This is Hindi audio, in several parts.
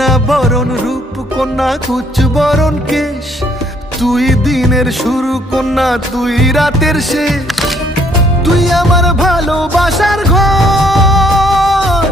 না বরণ রূপ কন্যা কুচ বরণ কেশ, তুই দিনের শুরু কন্যা তুই রাতের শেষ। তুই আমার ভালোবাসার ঘর,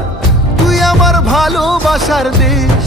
তুই আমার ভালোবাসার দেশ।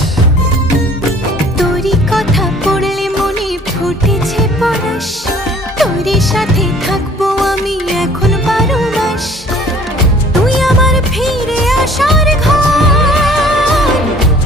তোরই কথা পড়লে মনে ফুটেছে পরশ, তোরই সাথে থাকবো আমি এখন 12 মাস। তুই আমার ফিরে আসার ঘর,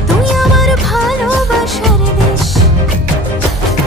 তুই আমার ভালোবাসার দেশ।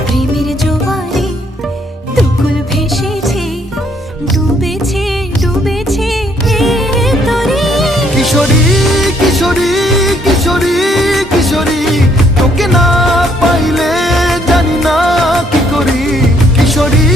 প্রেমের জোয়ারে দুকুল ভেসেছে, ডুবেছে ডুবেছে তোরে। কিশোরী কিশোরী কিশোরী কিশোরী, তোকে না পাইলে জানি না কি করি। কিশোরী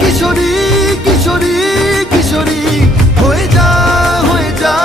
কিশোরী কিশোরী কিশোরী, হয়ে যা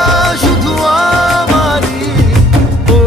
শুধু আমারই। ও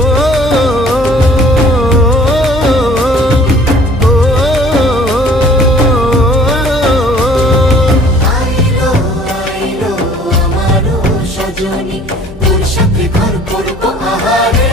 আইলো আইলো আমারও সজনী, তোর সাথে ঘর করবো আহারে।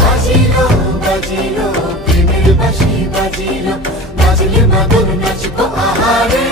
বাজিলো বাজিলো প্রেমের বাঁশি বাজিলো, বাজলে মাদল নাচবো আহারে।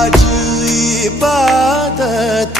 आज इबादत,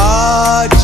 आज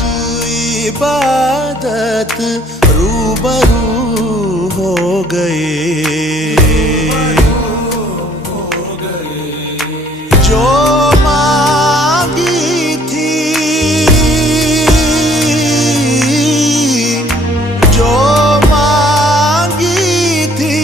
इबादत रूबरू हो गए। जो मांगी थी, जो मांगी थी,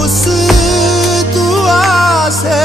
उस दुआ से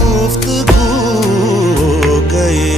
गुफ्तगू हो गए।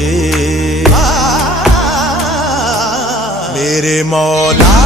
मेरे मौला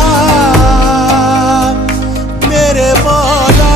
मेरे मौला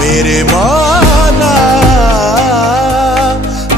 मेरे मौला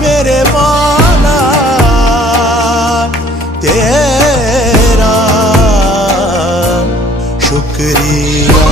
मेरे मौला, तेरा शुक्रिया।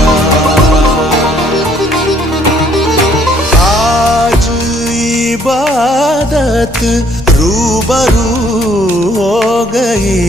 आज इबादत रूबरू हो गई।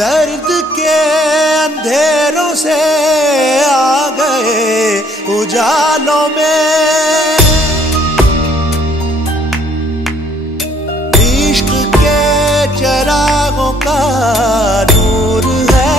दर्द के अंधेरों से आ गए उजालों में, इश्क के चरागों का नूर है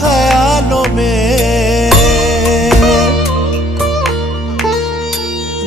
ख्यालों में।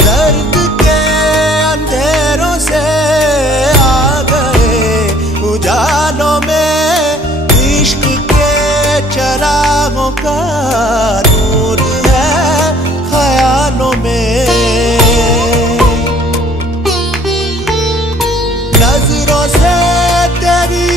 दर्द के अंधेरों से आ गए उजालों में, इश्क के चरागों का नूर है ख्यालों में। नजरों से तेरी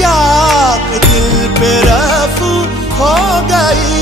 चाक दिल पे रफू हो गई,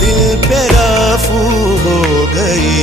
दिल पे रफू हो गई।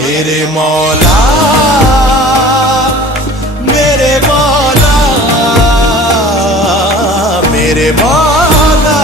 मेरे मौला मेरे मौला मेरे मौला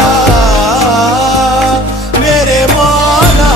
मेरे मौला,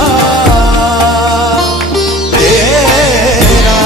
तेरा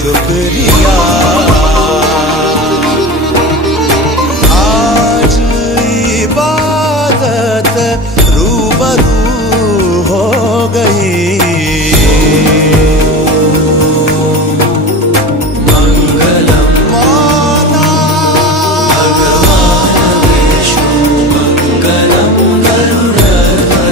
शुक्रिया। आज इबादत रूबरू हो गई।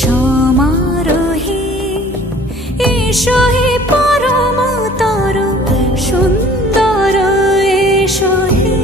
সমারোহে এসো হে পরমতর সুন্দর এসো হে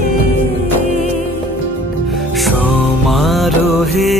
সমারোহে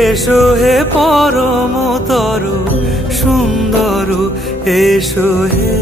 এসো হে পরমতর সুন্দর এসো হে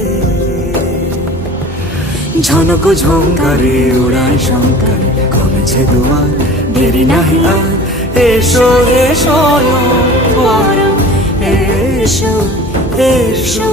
ঝনক ঝঙ্কারে উড়ায় শঙ্কর কমেছে দুয়ার দেরি নাহি আর এসো হে স্বয়ংবর এসো এসো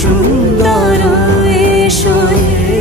সুন্দর এসো হে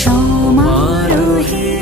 সমারোহে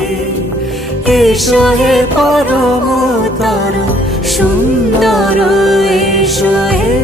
এসো হে পরমতর সুন্দর এসো হে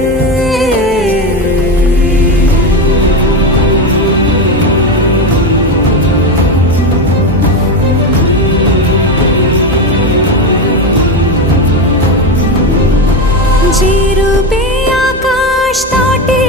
যে রূপে আকাশ তটে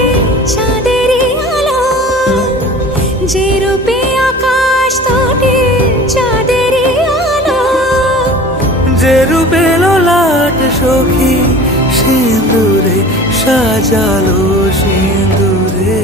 চাঁদেরই আলো যে রূপে আকাশ তটে চাঁদেরই আলো যে রূপে ললাট সখী সিঁদুরে সাজালো সিঁদুরে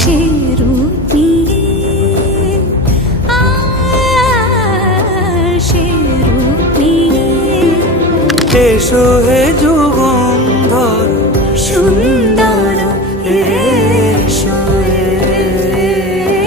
সে রূপ নিয়ে সে রূপ নিয়ে এসো হে যুগন্ধর সুন্দর এসো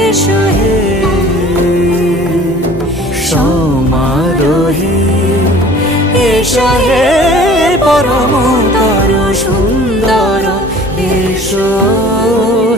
এসো হে সমারোহে এসো হে পরমতর সুন্দর এসো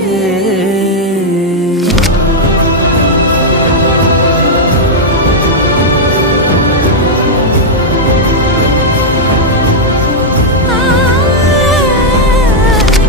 হে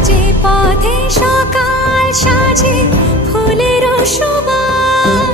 যে পথে সকাল সাজে ফুলের সুবাস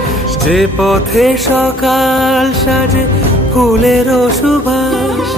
যে পথে সকাল সাজে ফুলের সুবাস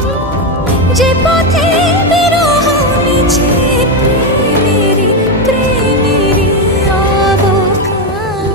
যে পথে বিরহ মিছে প্রেমেরই প্রেমেরই অবকাশ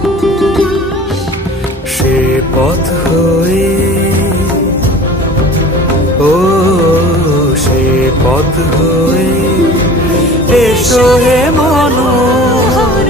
সে পথ হয়ে ও সে পথ হয়ে এসো হে মনোহর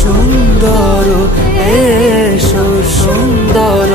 সুন্দর এসো সুন্দর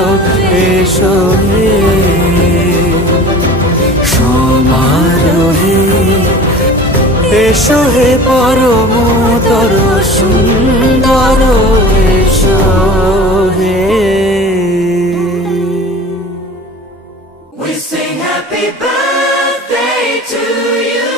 এসো হে সমারোহে এসো হে পরমতর সুন্দর এসো হে We sing happy birthday to you,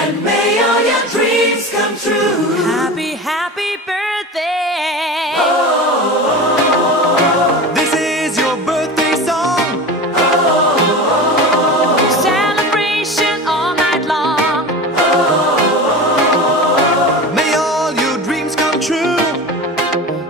and may all your dreams come true. Happy, happy birthday. This is your birthday song. Celebration all night long. May all your dreams come true.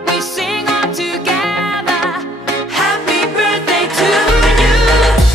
We sing all together. Happy birthday to you.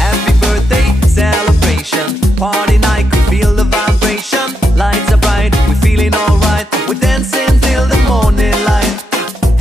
Happy birthday celebration. Party night, could feel the vibration. Lights are bright, we're feeling alright. We're dancing till the morning light.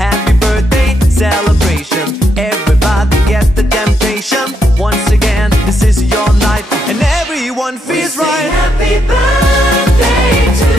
Happy birthday celebration. Everybody get the temptation. Once again, this is your night, and everyone feels right. Happy birthday to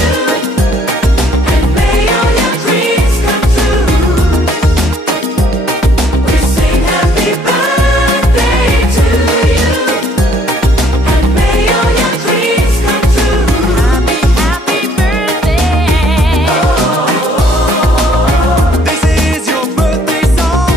you, and may all your dreams come true. We sing happy birthday to you, and may all your dreams come true. Happy, happy birthday. This is your birthday song.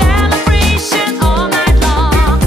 Celebration all night long.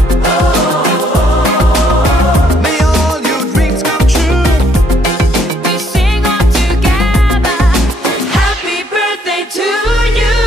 May all your dreams come true. We sing all together. Happy birthday to you.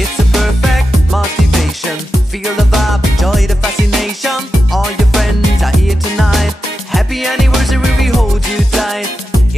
It's a perfect motivation. Feel the vibe, enjoy the fascination. All your friends are here tonight. Happy anniversary, we hold you tight.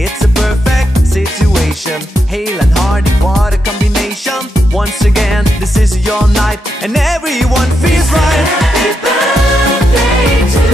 It's a perfect situation. Hale and hearty, what a combination. Once again, this is your night, and everyone feels right. Happy birthday to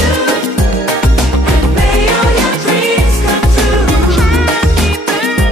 you, and may all your dreams come true. Happy birthday.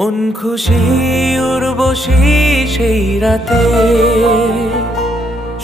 মন খুশি উর্বশী সেই রাতে,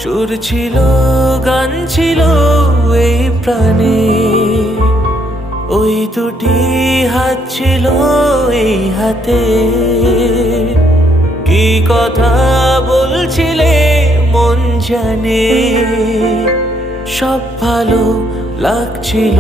সুর ছিল গান ছিল এই প্রাণে, ওই দুটি হাত ছিল এই হাতে, কি কথা বলছিলে মন জানে, সব ভালো লাগছিল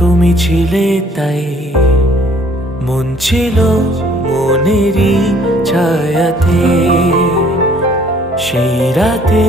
তুমি ছিলে তাই, মন ছিল মনেরই ছায়াতে, সেই রাতে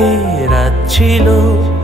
রাত ছিল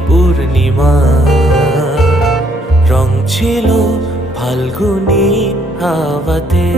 পূর্ণিমা, রং ছিল ফাল্গুনী হাওয়াতে।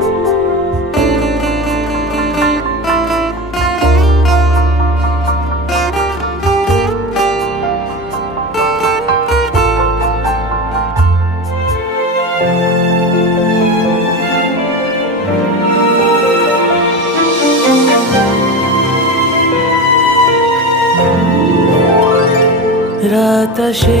রাত আসে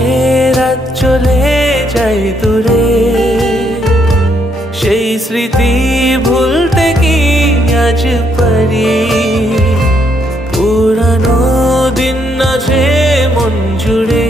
রাত চলে যায় দূরে, সেই স্মৃতি ভুলতে কি আজ পারি, পুরানো দিন আছে মন জুড়ে,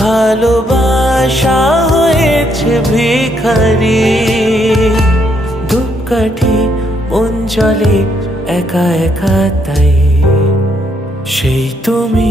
ভালোবাসা হয়েছে ভিখারি, ধূপকাঠি মন জলে একা একা তাই, সেই তুমি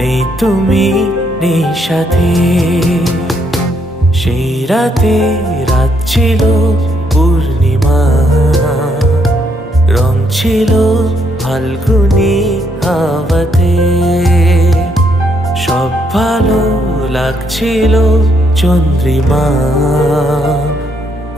নেই তুমি নেই সাথে, সেই রাতে রাত ছিল পূর্ণিমা, রং ছিল ফাল্গুনী হাওয়াতে, সব ভালো লাগছিল চন্দ্রিমা,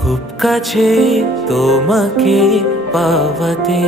খুব কাছে তোমাকে পাওয়াতে।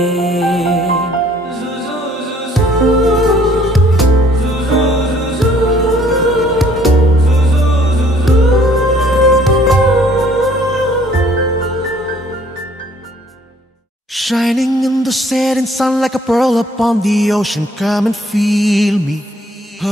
Shining in the setting sun like a pearl upon the ocean. Come and feel me,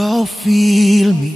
oh feel me.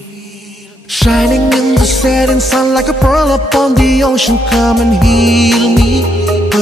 Shining in the setting sun like a pearl upon the ocean. Come and heal me,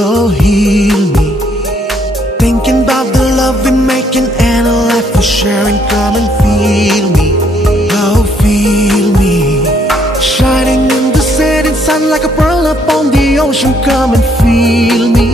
oh heal me. Thinking about the love we're making and a life we're sharing. Come and feel me, oh feel me. Shining in the setting sun like a pearl upon the ocean. Come and feel me.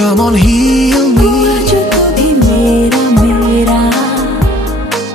Come on, heal me. जो तू भी मेरा मेरा,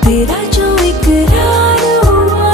तेरा जो इकरार हुआ,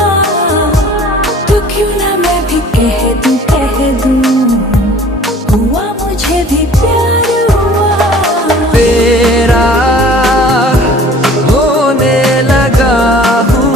तो क्यों ना मैं भी कह दूं, हुआ मुझे भी प्यार हुआ। तेरा होने लगा हूँ,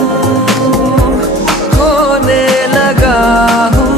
होने लगा हूँ,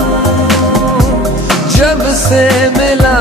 जब से मिला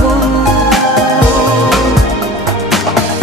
हूँ,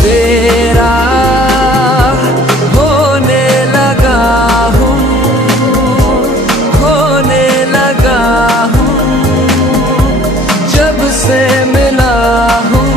तेरा होने लगा हूँ, होने लगा हूँ, जब से मिला हूँ।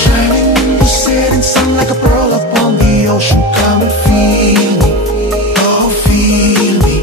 Shining in the setting sun like a pearl upon the ocean. Come and feel me, oh feel me.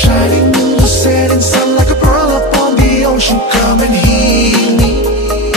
Shining in the setting sun like a pearl upon the ocean. Come and heal me,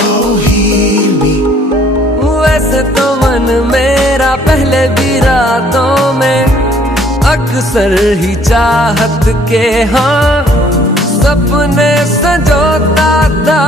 oh heal me. वैसे तो मन मेरा पहले भी रातों में अक्सर ही चाहत के हाँ सपने संजोता था,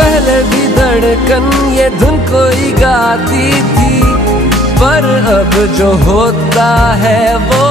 पहले भी धड़कन ये धुन कोई गाती थी, पर अब जो होता है वो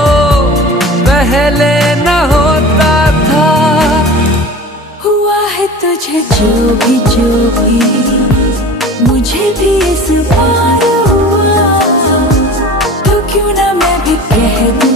पहले न होता था। हुआ है तुझे जो भी मुझे भी इस बार हुआ, तो क्यों ना मैं भी कह दूं,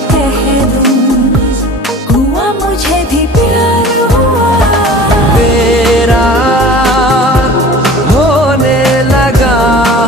हुआ मुझे भी प्यार हुआ। तेरा होने लगा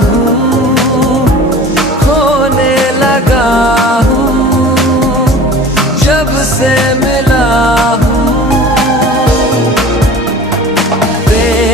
हूँ, होने लगा हूँ, जब से मिला हूँ, तेरा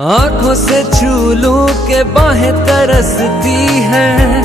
आंखों से छू लूं के बाहें तरसती हैं,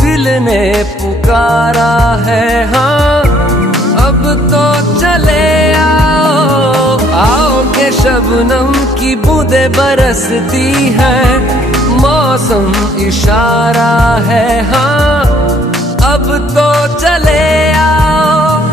दिल ने पुकारा है हाँ। अब तो चले आओ आओ के शबनम की बूंदें बरसती हैं, मौसम इशारा है हाँ। अब तो चले आओ,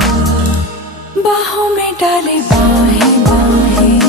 बाहों में डाले बाहें बाहें,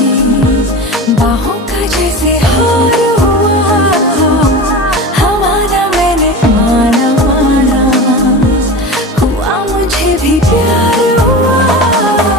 बाहों का जैसे हार हुआ, हमारा मैंने माना माना, हुआ मुझे भी प्यार हुआ।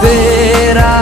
तेरा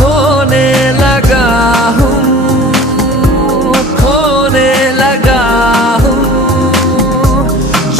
होने लगा हूँ, खोने लगा हूँ,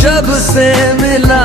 जब से मिला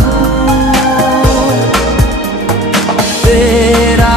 हूँ। तेरा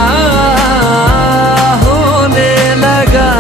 होने लगा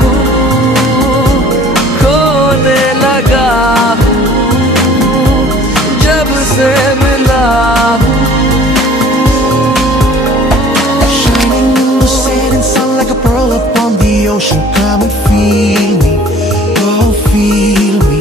हूँ, खोने लगा हूँ, जब से मिला हूँ। Shining in the setting sun like a pearl upon the ocean. Come and feel me, oh feel me.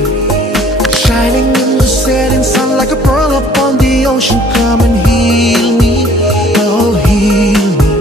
Shining in the setting sun like a pearl upon the ocean. Come and heal me, oh heal me.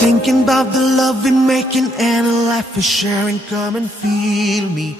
Thinking about the love we're making and a life we're sharing. Come and feel me,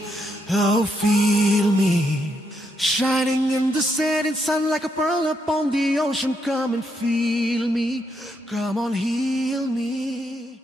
oh feel me. Shining in the setting sun like a pearl upon the ocean. Come and feel me, come on heal me.